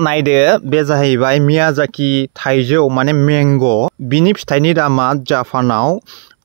नायदो बे जाहैबाय मियाजाकी थाइजौ माने मैंग' बिनि फिथाइनि दामा जापानाव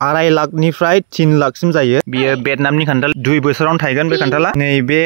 2.5 लाखनिफ्राय 3 लाखसिम जायो। बियो भियेटनामनि खान्थाल 2 बोसोरावनो थायगोन बे खान्थाला। नैबे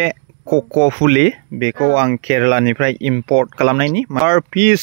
कक' फुलि बेखौ आं केरेलानिफ्राय इम्पर्ट खालामनायनि पार पिस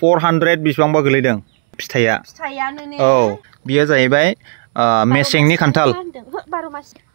400 बेसेबांबा गोलैदों फिथाइया। औ बियो जाहैबाय मेसेंनि खान्थाल।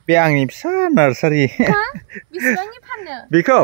बे आंनि फिसा नार्सारि। बेखौ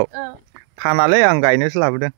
फानालै आं गायनोसो लाबोदों।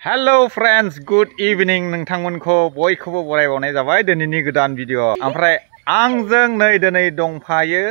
Hello friends, good evening. नोंथांमोनखौ बयखौबो बरायबावनाय जाबाय दिनैनि गोदान भिडिअ। ओमफ्राय आंजों नै दिनै दंफायो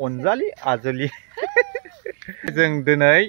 अनजालि आजलि। जों दिनै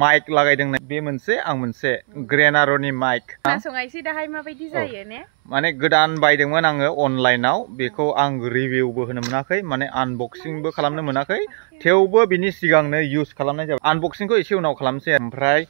माइक लागायदों। बे मोनसे आं मोनसे ग्रेनार'नि माइक। खोनासंनायसै दाहाय माबायदि जायो ने? माने गोदान बायदोंमोन आङो अनलाइनाव। बेखौ आं रिभिउबो होनो मोनाखै, माने आनबक्सिंबो खालामनो मोनाखै। थेवबो बिनि सिगांनो इउज खालामनाय जाबाय। आनबक्सिंखौ एसे उनाव खालामसै। ओमफ्राय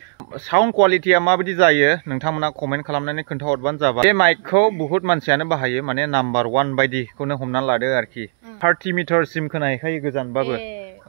साउन्ड क्वालिटिया माबायदि जायो नोंथांमोना कमेन्ट खालामनानै खोन्थाहरबानो जाबाय। बे माइकखौ बहुत मानसियानो बाहायो, माने नाम्बार 1 बायदिखौनो हमनानै लादो आरोखि। 30 मिटारसिम खोनाहैखायो गोजानबाबो।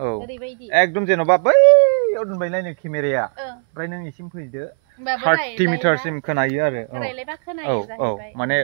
औ एकदम जेन'बा बैयाव दोनबायलायनो केमेराया, ओमफ्राय नों इसिम फैदो 30 मिटारसिम खोनायो आरो। औ माने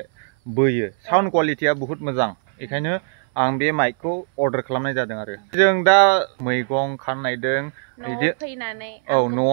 बोयो। साउन्ड क्वालिटिया बहुत मोजां। बेखायनो आं बे माइकखौ अर्डार खालामनाय जादों आरो। जों दा मैगं खानायदों बिदि फैनानै न'आव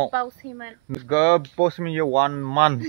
गोबावसिम 1 मान्थ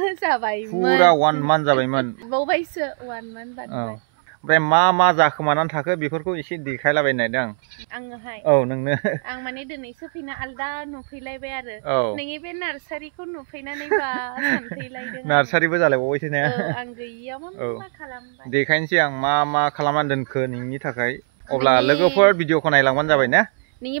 जाबायमोन। फुरा 1 मान्थ जाबायमोन। बावबायसो 1 मान्थ बारबाय। ओमफ्राय मा जाखोमानानै थाखो बेफोरखौ एसे देखायलाबायनो नागिरदों आङोहाय। औ नोंनो। आं माने दिनैसो फैना आलदा नुफैलायबाय आरो। नोंनि बे नार्सारिखौ नुफैनानै बा सानफैलायदों। नार्सारिबो जालायबावबायसो ने? आं गैयियाव मा खालामबाय। देखायनोसै आं मा खालामनानै दोनखो नोंनि थाखाय। अब्ला लोगोफोर भिडिअखौ नायलांबानो जाबाय ने? नोंनि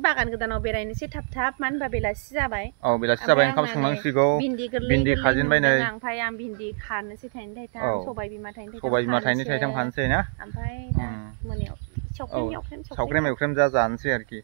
बागान गोदानाव बेरायनोसै थाब मानो होनबा बेलासि जाबाय। औ बेलासि जाबाय, ओंखाम संनांसिगौ। भिन्दि भिन्दि खाजेनबाय नै। ओमफ्राय आं भिन्दि खानोसै थाइनै थाइथाम, सबाय बिमा थाइनै थाइथाम खानोसै ना? ओमफ्राय दा मोनायाव सावख्रेम एवख्रेम जानोसै आरोखि।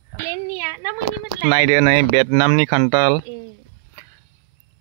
नायदो नै भियेटनामनि खान्थाल।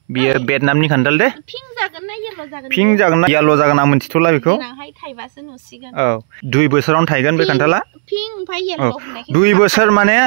बियो भियेटनामनि खान्थाल दे। पिंक जागोन ना येल्ल' जागोन? पिंक जागोन ना येल्ल' जागोन आं मिन्थिथ'ला बेखौ। देनांहाय थाइबासो नुसिगोन। औ 2 बोसोरावनो थायगोन बे खान्थाला। पिंक ओमफ्राय येल्ल' होननायखाय 2 बोसोर माने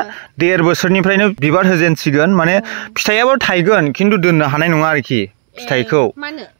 1.5 बोसोरनिफ्रायनो बिबार होजेनसिगोन। माने फिथाइयाबो थायगोन खिन्थु दोननो हानाय नङा आरोखि फिथाइखौ।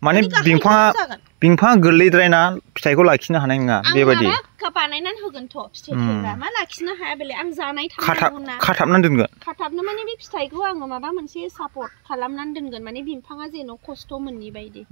माने बिफाङा गोरलैद्रायना फिथाइखौ लाखिनो हानाय नङा बेबायदि। बानायनानै होगोनथ' फिथाइ थायग्रा। मा लाखिनो हाया बेलाय? आं जानाय थांनांगौना। खाथाबनानै दोनगोन। खाथाबनो माने बे फिथाइखौ आङो माबा मोनसे सापर्ट खालामनानै दोनगोन, माने बिफाङा जेन' खस्थ' मोननि बायदि।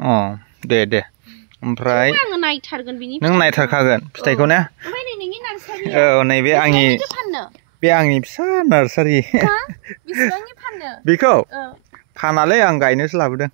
दे। ओमफ्राय आङो नायथारगोन बिनि। नों नायथारखागोन फिथाइखौ ने? ओमफ्राय नोंनि नार्सारिया? औ नैबे आंनि फिसा नार्सारि। बेसेबांनि फाननो? बेखौ फानालै आं गायनोसो लाबोदों।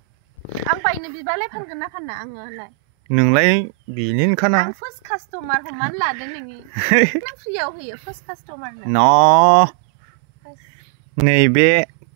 आं बायनो बिबालाय फानगोन ना फाना आङोलाय? नोंलाय बेनिनोखाना। आं फार्स्ट कास्टमार हमनानै लादों नोंनि। नों फ्रियाव होयो फार्स्ट कास्टमारनो? नैबे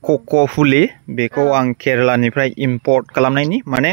कक' फुलि बेखौ आं केरेलानिफ्राय इम्पर्ट खालामनायनि, माने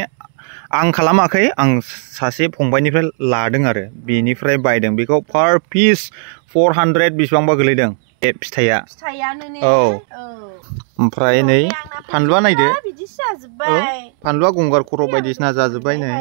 आं खालामाखै, आं सासे फंबायनिफ्राय लादों आरो। बेनिफ्राय बायदों। बेखौ पार पिस 400 बेसेबांबा गोलैदों बे फिथाइया। औ ओमफ्राय नै फानलुआ नायदो। फानलुआ गंगार खर' बायदिसिना जाजोब्बाय नै।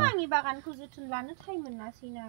आंनि बागानखौ जोथोन लानो टाइम मोनासैना।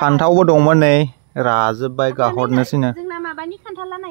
फान्थावबो दंमोन नै, राजोब्बाय गाहरनोसैनो।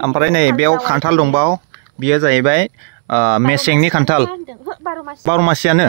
ओमफ्राय नै बेयाव खान्थाल दंबाव। बियो जाहैबाय मेसेंनि खान्थाल। 12 मासियानो।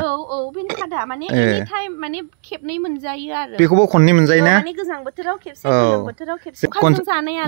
खेबनै मोनजायो आरो। बेखौबो खननै मोनजायो ना? गोजां बोथोराव खेबसे, गोलोम बोथोराव खेबसे।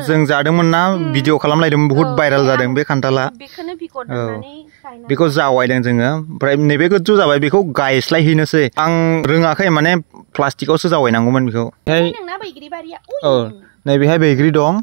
जों जादोंमोन ना, भिडिअ खालामलायदोंमोन, बहुत भाइरेल जादों बे खान्थाला। बेखौ जावायदों जोङो। ओमफ्राय नैबे गोजौ जाबाय, बेखौ गायस्लायहैनोसै। आं रोङाखै, माने प्लास्टिकआवसो जावायनांगौमोन बेखौ। औ नैबेहाय बैग्रि दं,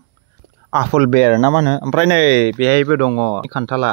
आफल बेर ना मा होनो। ओमफ्राय नै बेहायबो दङ खान्थाला।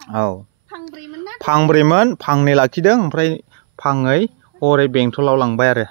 औ फांब्रैमोन, फांनै लाखिदों, ओमफ्राय फांनै हरै बेंथलाव लांबाय आरो।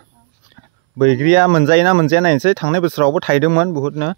बैग्रिया मोनजायोना मोनजाया नायनोसै। थांनाय बोसोरावबो थायदोंमोन बहुतनो।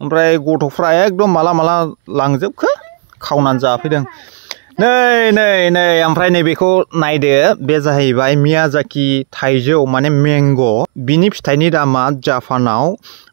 ओमफ्राय गथ'फ्रा एकदम माला लांजोबखो, खावनानै जाफैदों। नै ओमफ्राय नैबेखौ नायदो। बे जाहैबाय मियाजाकी थाइजौ माने मैंग'। बिनि फिथाइनि दामा जापानाव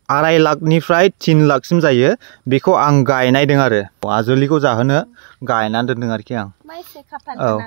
2.5 लाखनिफ्राय 3 लाखसिम जायो। बेखौ आं गायनायदों आरो। आजोलिखौ जाहोनो गायनानै दोनदों आरोखि आं। औ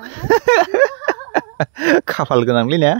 खाफाल गोनांलै ने?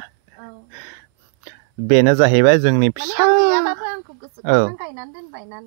बेनो जाहैबाय जोंनि फिसा।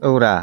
औरा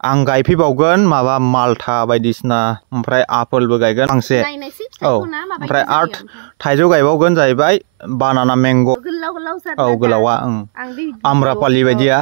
आं गायफैबावगोन माबा माल्टा बायदिसिना ओमफ्राय आपेलबो गायगोन फांसे औ ओमफ्राय आर्ट थाइजौ गायबावगोन जाहैबाय बानाना मेंग' औ गोलावा आम्रापालि बायदिया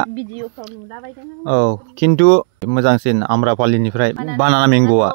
औ खिन्थु मोजांसिन आम्रापालिनिफ्राय बानाना मेंग'आ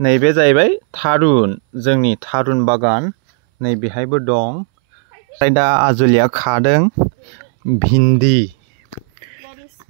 नैबे जाहैबाय थारुन जोंनि थारुन बागान नैबेहायबो दं ओमफ्राय दा आजुलिया खादों भिन्दि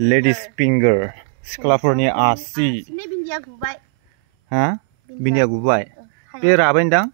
लेडिस फिंगार सिख्लाफोरनि आसि हा भिन्दिया गुबाय बे राबायदां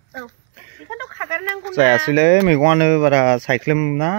जायासैलै मैगङानो बारा सायख्लुम ना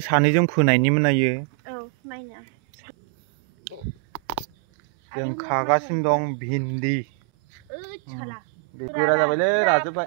सानैजों फोनायनिमोन आयो जों खागासिनो दं भिन्दि गोरा जाबायलै राजोब्बाय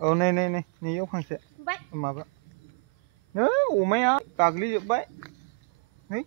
औ नै नै नै नैयाव फांसे माबा नै अमाया गाग्लिजोब्बाय नै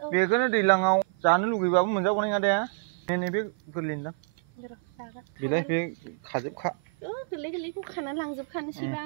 बेखौनो दैज्लाङाव जानो लुगैबाबो मोनजागौनाय नङा दे नैबे गोरलैदां बेलाय बे खाजोबखा गोरलैखौ खानानै लांजोबखानोसैबा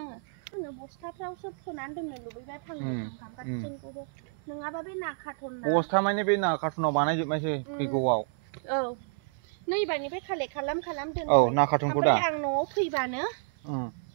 आङो बस्थाफ्रावसो फोनानै दोननो लुबैबाय फांसेखौबो नङाबा बे ना कार्टन बस्था माने बे ना कार्टुनाव बानायजोबनायसै फैगौआव औ नैबारनिफ्राय कालेक्ट खालाम दोन औ ना कार्टुनखौ दा आं न'आव फैबानो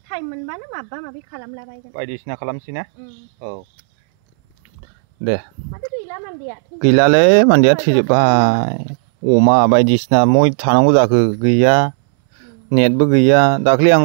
टाइम मोनबानो माबा माबि खालामलाबायगोन बायदिसिना खालामसै ना औ दे माथो गैला मान्दिया गैलालै मान्दिया थैजोब्बाय अमा बायदिसिना मय थानांगौ जाखो गैया नेटबो गैया दाख्लै आं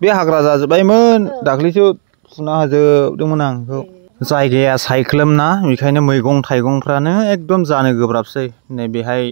बे हाग्रा जाजोब्बायमोन दाख्लैसो फुना होजोबदोंमोन आं बेखौ जायगाया सायख्लुम ना बेखायनो मैगं थाइगंफ्रानो एकदम जानो गोब्राबसै नै बेहाय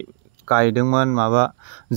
गायदोंमोन माबा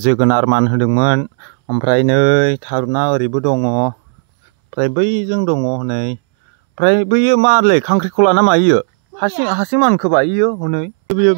जोगोनार मान होदोंमोन ओमफ्राय नै थारुना ओरैबो दङ ओमफ्राय बैजों दङ हनै ओमफ्राय बैयो मालै खांख्रिखला ना मायो हारसिं मानखोबा इयो हनै बेयो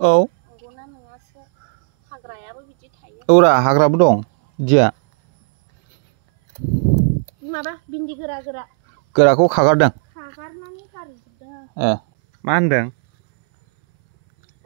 औ औरा हाग्राबो दं दिया माबा भिन्दि गोराखौ खागारदों ए मा होनदों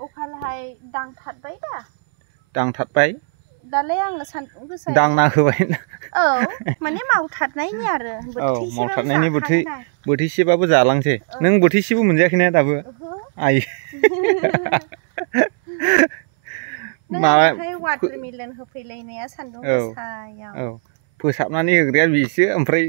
अखालहाय दांथारबाय दा दांथारबाय दालाय आङो सान्दुं गोसा दांना होबाय औ माने मावथारनायनि आरो औ मावथारनायनि बोथिसेबाबो जालांसै नों बोथिसेबो मोनजायाखैना दाबो आइ माबा वाटारमेलन होफैलायनाया सान्दुं गोसायाव औ फोसाबनानै होग्राया बिसो ओमफ्राय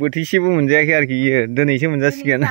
बोथिसेबो मोनजायाखै आरोखि इयो दिनैसो मोनजासिगोन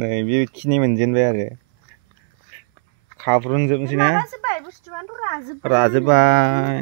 नै बेखिनि मोनजेनबाय आरो खाब्रुनजोबनोसै ना राजोब्बाय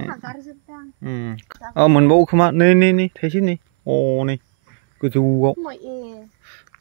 औ मोनबावो खोमा नै नै नै थाइसे नै नै गोजौआव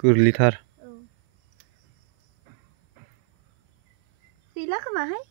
गोरलैथार गैला खोमाहाय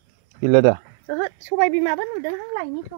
गैला दा ओहो सबाय बिमाबो नुदोंहां लायनिथ'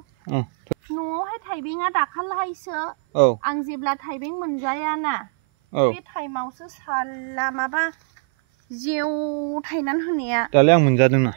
न'आवहाय थाइबेंआ दाखालहायसो आं जेब्ला थाइबें मोनजायाना बे टाइमावसो साला माबा जेव थायनानै होनाया दालाय आं मोनजादोंना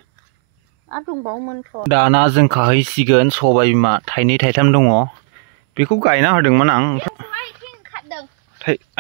आरो दंबावोमोनथ' दाना जों खाहैसिगोन सबाय बिमा थाइनै थाइथाम दङ बेखौ गायना होदोंमोन आं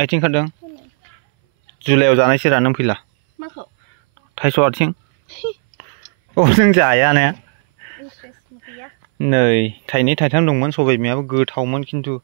आथिं खादों जुलाइयाव जानायसै रा नों फैला माखौ थाइस' आथिं नों जाया ने नै थाइनै थाइथाम दंमोन सबाय बिमायाबो गोथावमोन खिन्थु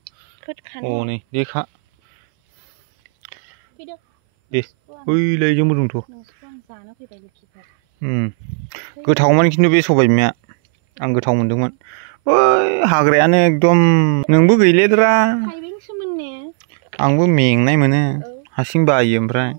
नै देखा दे ओइलाय जोंबो दंथ' गोथावमोन खिन्थु बे सबाय बिमाया आं गोथाव मोनदोंमोन ओइ हाग्रायानो एकदम नोंबो गैलेद्रा आंबो मेंनाय मोनो हारसिं बायो ओमफ्राय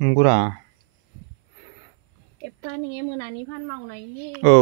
नंगौरा एफा नोङो मोनानि फान मावनायनि औ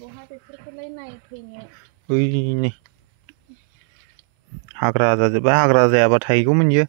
बहा बेफोरखौलाय नायफैनो ओइ नै हाग्रा जाजोब्बाय हाग्रा जायाबा थायगौमोन इयो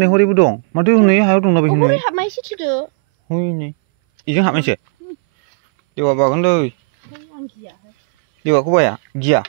नै हरैबो दं माथो नै हायाव दंना बै हनै हाबनायसो थुदो हनै नै इजों हाबनायसो देवा बागोनलै देवाखौ बाया गिया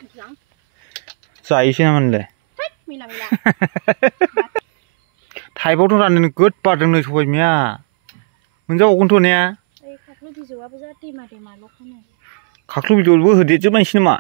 जायोसै नामा नोंलाय थाइबावथ' राननो नोगोद बारदों नै सबाय बिमाया मोनजाबावगोनथ' ने खाख्लौ बिजौबो होदेरजोबनायसै नामा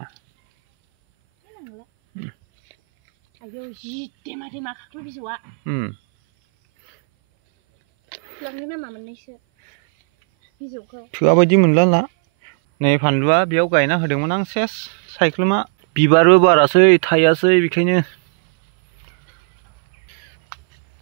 आयौ जि देमा देमा खाख्लौ बिजौआ लांनो नामा मोननैसो बिजौखौ थोआ बायदि मोनला नै फानलुआ बेयाव गायना होदोंमोन आं सेस सायख्लुमा बिबारबो बारासै थायासै बेखायनो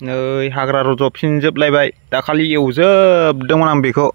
नै हाग्रा रज'फिनजोबलायबाय दाखालि एवजोबदोंमोन आं बेखौ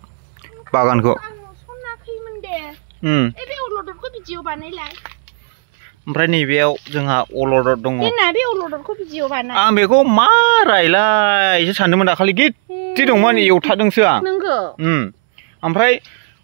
बागानखौ ओमफ्राय नैबेयाव जोंहा अलदद दङ आं बेखौ मा रायलायसो सानदोंमोन दाखालि गिदिर दंमोन एवथारदोंसो आं ओमफ्राय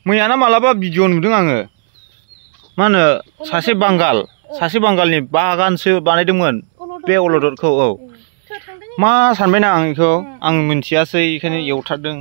मैयाना मालाबा भिडिअ नुदों आङो मा होनो सासे बांगालनि बागानसो बानायदोंमोन बे अलददखौ औ मा सानबायना आं बेखौ आं मिन्थियासै बेखायनो एवथारदों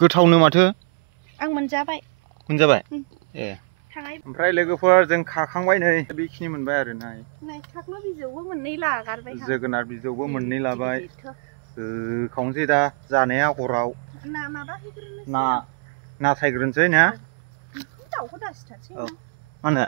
गोथावनो माथो आं मोनजाबाय ए ओमफ्राय लोगोफोर जों खाखांबाय नै बेखिनि मोनबाय आरो ना जोगोनार बिजौबो मोननै लाबाय खावनोसै दा जानाया हराव ना सायग्रोनोसै ना मा होनो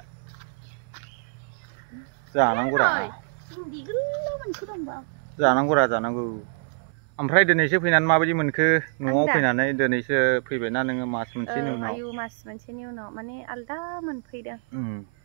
जानांगौ ओमफ्राय दिनैसो फैनानै माबायदि मोनखो न'आव फैनानै दिनैसो फैबायना नोङो मास मोनसेनि उनाव माने आलदा मोनफैदों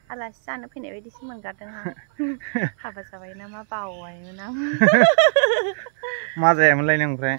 आलासि जानो फैनाय बायदिसो मोनगारदों आं हाबा जाबाय नामा बावबायमोन आं मा जायामोनलाय नों ओमफ्राय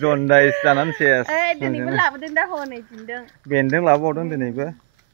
जनदाइस जानानै सेस दिनैबो लाबोदों दा हनै दिनदों बेन्दों लाबोबावदों दिनैबो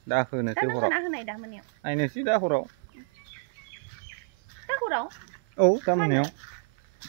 दा होनोसै हराव नायनोसै दा हराव औ दा मोनायाव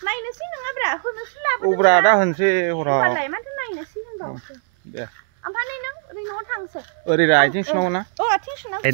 नायनोसै नङाब्रा होनोसै लाबोदों औब्रा दा होनोसै हराव माथो नायनोसै होनबावसो दे ओमफ्राय नों ओरै न'आव थांसै ओरै आथिं सुनांगौ ना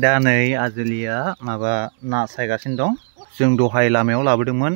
दा नै आजोलिया माबा ना सायगासिनो दं जों दहाय लामायाव लाबोदोंमोन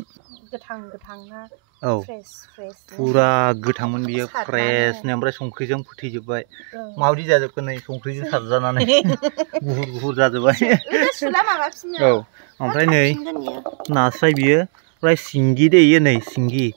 गोथां ना औ फुरा गोथांमोन बियो फ्रेशनो ओमफ्राय संख्रिजों फोथैजोबबाय माबायदि जाजोबखो नै संख्रिजों सारजानानै गुफुर जाजोबबाय औ ओमफ्राय नै नास्राय बियो ओमफ्राय सिंगि दे इयो नै सिंगि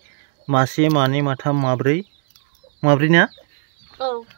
मासे मानै माथाम माब्रै ना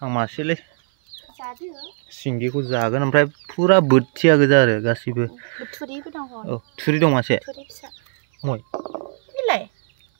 आं मासेलै सिंगिखौ जागोन ओमफ्राय फुरा बोथिया गोजा आरो गासिबो औ थुरि दं मासे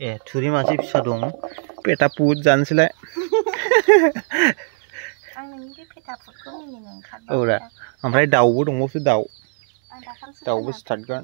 ए थुरि मासे फिसा दं पेटा पुट जानोसैलाय औरा ओमफ्राय दाउबो दंबावसो दाउबो सिथारगोन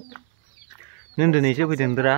नों दिनैसो फैदोंब्रा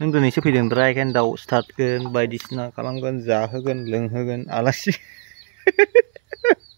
बेखायनो दाउ सिथारगोन बायदिसिना खालामगोन जाहोगोन लोंहोगोन आलासि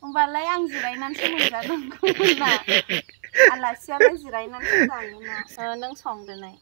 होमबालाय आं जिरायनानैसो मोनजानांगौमोन ना आलासियालाय जिरायनानैसो जायोना नों संदोनाय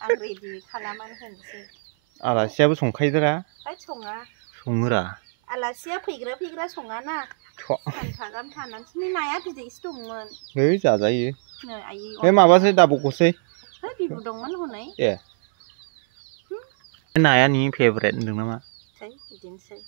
आं रेडि खालामनानै होनोसै आलासियाबो संखायोदरा सङोरा आलासिया फैग्रा सङाना सानफा गाहाम थानानैसो नाया बिदैसो दंमोन है जाजायो बे माबासै दाबखौसै बिबु दंमोन हनै ए नाया नोंनि फेभरेट होनदों नामा बिदिनोसै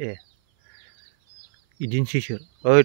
ए बिदिनोसैसो ओइ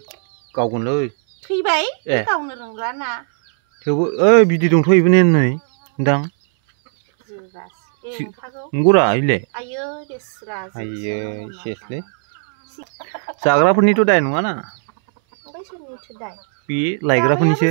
गावगोनलै थैबाय गावनो रोंला ना थेवबो ओइ बिदै दंथ' इबो नै दां नंगौरा इलाय आयो सेसलै जाग्राफोरनिथ' दाय नङाना बे लायग्राफोरनिसो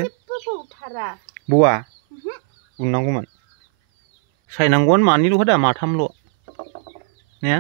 बौआ उननांगौमोन सायनांगौआनो मानैल' दा माथामल' ने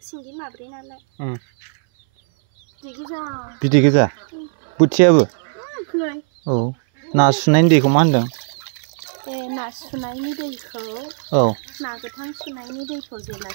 सिंगि माब्रै नालाय बिदै गोजा बोथियाबो औ ना सुनायनि दैखौ मा होनदों ना सुनायनि दैखौ ना गोथां सुनायनि दैखौ जेला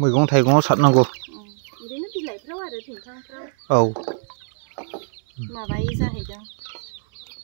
मैगं थाइगङाव सारनांगौ ओरैनो बिलाइफ्राव आरो बिफांफ्राव औ माबायो जाहैदों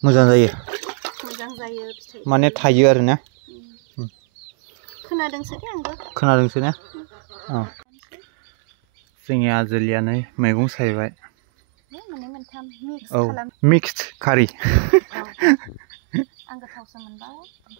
मोजां जायो फिथाइ माने थायो आरो ना खोनादोंसो ने जोंनि आजोलिया नै मैगं सायबाय औ मिक्सड कारि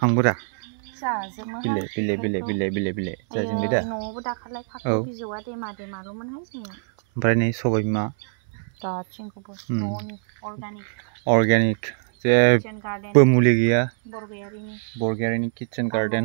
आंबोरा बिलाइ जाजोबबाय दा ओमफ्राय नै सबाय बिमा अर्गेनिक जेबो मुलि गैया बरगयारिनि किटचेन गार्डेन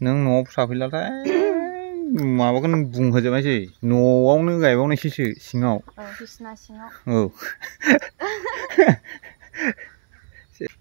नों न'आव थाफैब्लाथाय माबाखौनो बुंहोजोबनायसै न'आवनो गायबावनायसैसो सिङाव औ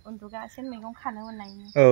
उन्दुगासिनो मैगं खानो मोननायनि औ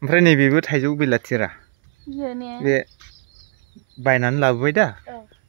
ओमफ्राय नैबेबो थाइजौ बिलाथिरा बे बायनानै लाबोबाय दा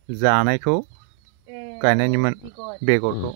जानायखौ गायनायनिमोन बेगरखौ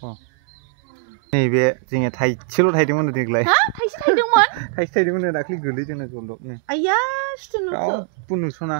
नैबे जोंनिया थाइसेल' थाइदोंमोन देग्लाय थाइसे थाइदोंमोन थाइसे थाइदोंमोन दाख्लि गोलैदोंनो जलदनो आइया सिथुनुखौ रावबो नुस'ना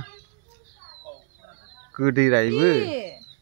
गोदै रायबो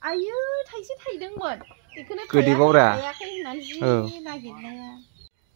आइयो थाइसे थाइदोंमोन बेखौनो गोदैबावरा थायाखै होननानै जि नागिरनाया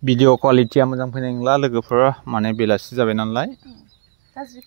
भिडिअ क्वालिटिया मोजां फैनाय नंला लोगोफोर माने बेलासि जाबाय नालाय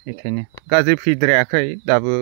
बेखायनो गाज्रि फैद्रायाखै दाबो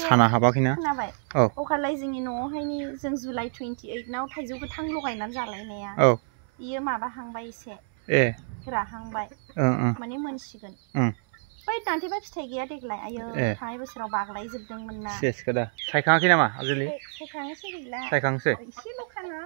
साना हाबाखैना औ अखालाय जोंनि न'आवहायनि जों जुलाइ 28 थाइजौ गोथां लगायनानै जालायनाया बियो माबाहांबाय एसे राहांबाय माने मोनसिगोन बै दान्थेबा फिथाइ गैया देग्लाय आयो थांनाय बोसोराव बाग्लायजोबदोंमोन ना सेसखोदा सायखाङाखै नामा आजोलि सायखाङासै गैला सायखांसै एसेल'खाना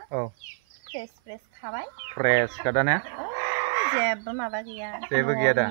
फ्रेस फ्रेस खाबाय फ्रेस खादा ना जेबो माबा गैया जेबो गैया दा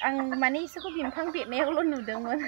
आं माने इसोरखौ बिफां बेरनायावल' नुदोंमोन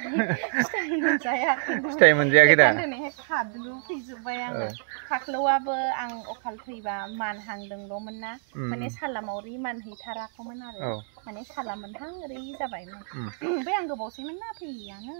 फिथाइ मोनजायाखै दा दिनैहाय खादुलु फैजोब्बाय आङो खाख्लौआबो आं अखाल फैबा मानहांदोंल'मोन ना माने सालामावरि मानहैथाराखैमोन आरो माने साला मोनहां ओरै जाबायमोन ओमफ्राय आं गोबावसैमोन ना फैयैयानो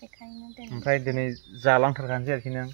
बेखायनो ओमफ्राय दिनै जालांथारखानोसै आरोखि नों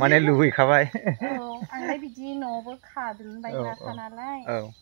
माने लुबैखाबाय आंलाय बिदि न'आवबो खादुनबायग्राखा नालाय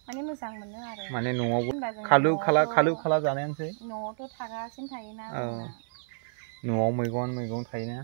माने मोजां मोनो आरो माने न'आवबो खालु खाला जानायानोसै न'आवथ' थागासिनो थायोना न'आव मैगं थायोना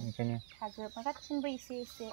ओंखायनो थाजोब गासिनोबो एसे एसे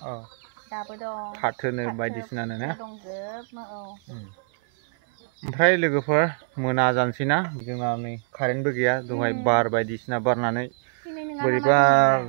दाबो दं फाथोनो बायदिसिनानो ना दंजोबो ओमफ्राय लोगोफोर मोना जानोसै ना जोंना नै कारेन्टबो गैया दहाय बार बायदिसिना बारनानै बोरैबा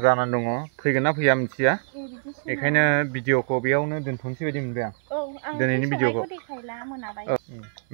जानानै दङ फैगोन ना फैया मिथिया बेखायनो भिडिअखौ बेयावनो दोनथ'नोसै बायदि मोनबाय आं दिनैनि भिडिअखौ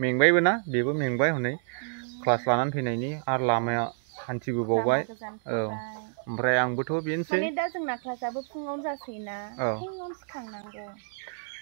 मेंबायबो ना बेबो मेंबाय हनै क्लास लानानै फैनायनि आरो लामाया हान्थिबोबावबाय ओमफ्राय आंबोथ' बेनोसै दा जोंना क्लासाबो फुङावनो जासैना फुङावनो सिखारनांगौ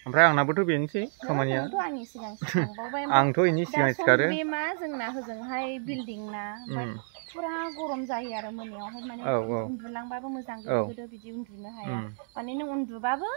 ओमफ्राय आंनाबोथ' बेनोसै खामानिया आंथ' इनि सिगां सिखारो बे मा जोंना होजोंहाय बिल्डिं ना फुरा गरम जायो आरो मोनायावहाय माने उन्दुलांबाबो मोजां गोदो बिदि उन्दुनो हाया माने नों उन्दुबाबो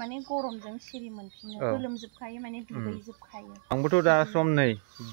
माने गरमजों सिरि मोनफिनो गोलोमजोबखायो माने दुगैजोबखायो आंबोथ' दा सम नै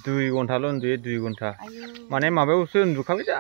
2 घन्टाल' उन्दुयो 2 घन्टा माने माबायावसो उन्दुखाबाय दा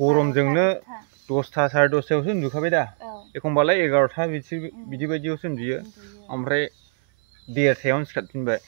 गरमजोंनो 10टा साराय 10टायावसो उन्दुखाबाय दा एखमबालाय 11टा बिदि बायदियावसो उन्दुयो ओमफ्राय 1:30टायावनो सिखारफिनबाय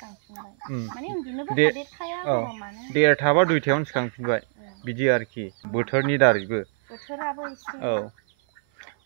1:30 बा 2टायावनो सिखारफिनबाय बिदि आरोखि बोथोरनि दारैबो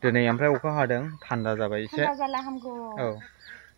दिनै ओमफ्राय अखा हादों थान्दा जाबाय एसे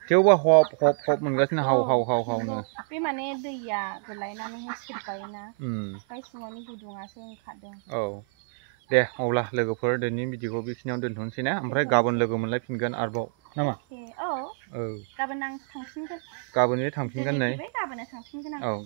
थेवबो हब मोनगासिनो हाव हावनो बे माने दैया गोलायनानैहाय सिरबायना ओमफ्राय सिङावनि गुदुङासो ओंखारदों दे अब्ला लोगोफोर दिनैनि भिडिअखौ बेखिनियाव दोनथ'नोसै ना ओमफ्राय गाबोन लोगो मोनलायफिनगोन आरोबाव नामा गाबोन थांफिनगोन नै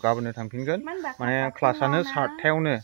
गाबोननो थांफिनगोन माने क्लासानो 7टायावनो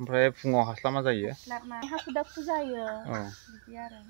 ओमफ्राय फुङाव हास्लाबा जायो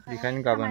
बेखायनो गाबोन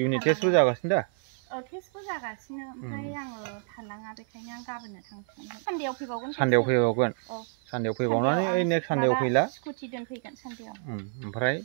इउनिट टेस्टबो जागासिनो दा टेस्टबो जागासिनो ओमफ्राय आङो थालाङा बेखायनो आं गाबोननो थांफिनगोन सानदेआव फैबावगोन सानदेआव फैबावनानै ओइ नेक्स्ट सानदेआव फैला स्कुटि दोनफैगोन सानदेआव ओमफ्राय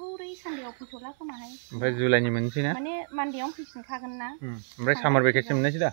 हौरै सानदेआव फैथ'ला खोमाहाय ओमफ्राय जुलाइनि मोनसै ना माने मानदेआवनो फैफिनखागोन ना ओमफ्राय सामार भेकेसन मोननोसै दा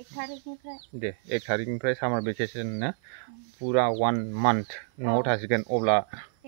1 थारिखनिफ्राय दे 1 थारिखनिफ्राय सामार भेकेसन ना पुरा 1 मान्थ न'आव थासिगोन अब्ला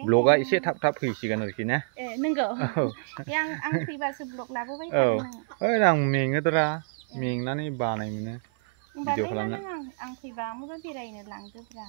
ब्लगा एसे थाब फैसिगोन आरोखि ना नंगौ आं फैबासो ब्लग लाबोबाय थागोन आं मेङोद्रा मेंनानै बानाय मोनो भिडिअ खालामनो आं फैबा मोजां बेरायनो लांदोब्रा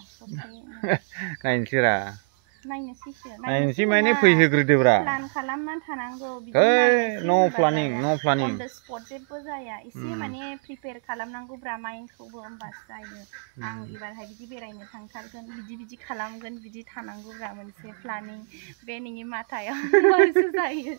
नायनोसै रा नायनोसै माने फैहोग्रोदोब्रा प्लान खालामनानै थानांगौ नो प्लानिं स्पट जेबो जाया एसे माने प्रिपेयार खालामनांगौब्रा माइन्डखौबो होमबासो जायो आं एबारहाय बिदि बेरायनो थांथारगोन बिदि खालामगोन बिदि थानांगौब्रा मोनसे प्लानिं बे नोंनि माथायाव जायो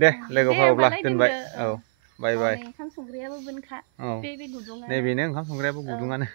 दे लोगोफोर अब्ला दोनबाय बाय ओंखाम संग्रायाबो बोनखा बे गुदुङा बेनो ओंखाम संग्रायाबो गुदुङानो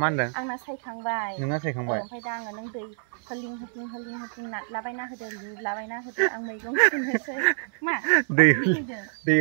मा होनदों आंना सायखांबाय नोंना सायखांबाय ओमफ्राय दा आङो नों दै होलिं होथिं नादलाबायना होदो लुलाबायना होदो आं मैगं सुनोसै मा दै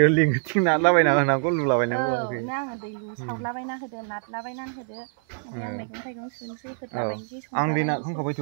होलिं होथिं नादलाबायना होनांगौ लुलाबायनांगौ आङो दै सावलाबायना होदो नादलाबायनानै होदो ओमफ्राय आं मैगं थाइगं सुनोसै होदलाबायनोसै आं दै नादखांखाबायथ'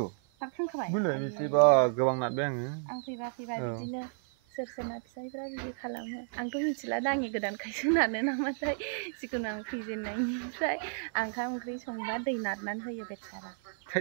बेसेबा गोबां नादबाय आं फैबा बिदिनो सोर ना फिसाइफ्रा बिदि खालामो आंथ' मिथिला दा आंनि गोदानखायसो नानो नामाथाय जिखुनु आं फैजेननायनिफ्राय ओंखाम ओंख्रि संबा दै नादनानै होयो बेचारा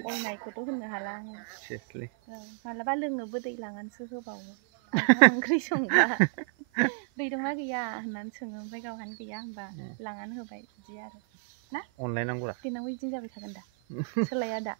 अयनायखौथ' होननो हाला आङो सेसलै मालाबा लोङोबो दै लांनानैसो होबावो ओंख्रि संबा दै दंना गैया होननानै सोङो ओमफ्राय गावहानो गैया होनबा लांनानै होबाय बिदि आरो ना अनलायनांगौ देनांबो बिदिनो जाबाय थागोन दा सोलाया दा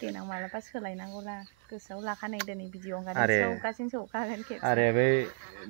देनां मालाबा सोलायनांगौला गोसोआव लाखानाय दिनै भिडिअ ओंखारदों सौगासिनो सौखागोन खेबसे आरो बै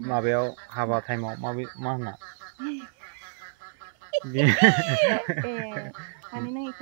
माबायाव हाबा टाइमाव मा होनना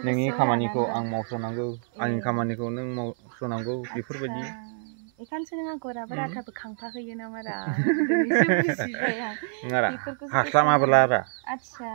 नोंनि खामानिखौ आं मावस'नांगौ आंनि खामानिखौ नों मावस'नांगौ बेफोरबायदि बेखायनोसो नों आंखौ राबो राथाबो खांफाहैयो नामा रा दिनैसो बुजिबाय आं बेफोरखौसो हास्लाबाब्ला आरो आदसा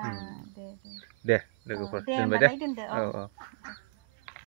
दे लोगोफोर दोनबाय दे दोनदो औ